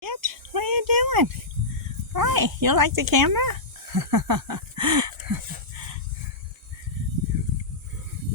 What are you doing? Hi, you like the camera?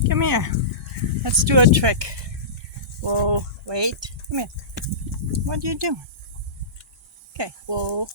Come here. Let's do a trick. Whoa, wait. Come here. What are you doing? Okay, whoa.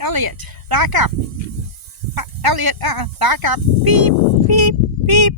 Elliot, back up. Elliot, back up. Beep, beep, beep.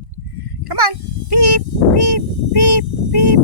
Come on. Beep, beep, beep, beep.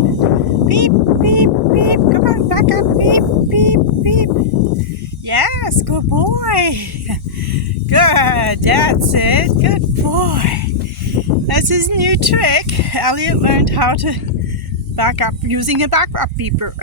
Beep, beep, beep. Come on, back up. Beep, beep, beep. Yes, good boy. Good, that's it. Good boy. That's his new trick. Elliot learned how to back up using a back up beeper.